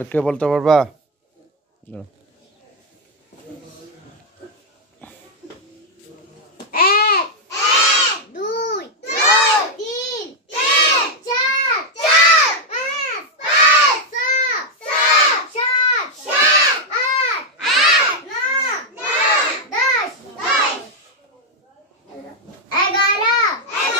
আর কে বলতে পারবা?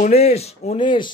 उन्नीस उन्नीस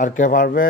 আর কে পারবে?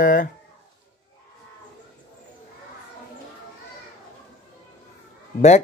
ব্যাক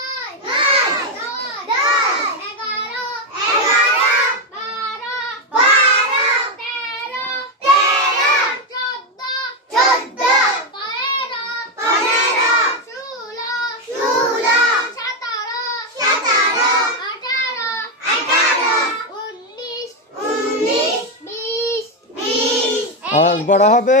আজ বড় হবে।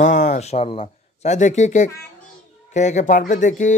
মাশাআল্লাহ। তাই দেখি কে কে কে পারবে, দেখি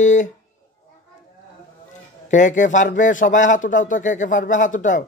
কে কে পারবে। সবাই হাত উঠাও তো, কে কে পারবে হাত উঠাও।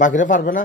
বাকিরা পারবে না?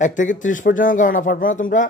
1 থেকে 30 পর্যন্ত গণনা পারবে না তোমরা?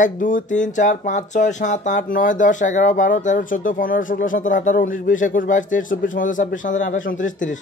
1 2 3 4 5 6 7 8 9 10 11 12 13 14 15 16 17 18 19 20 21 22 23 24 25 26 27 28 29 30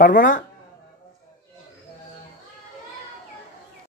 পারবে না?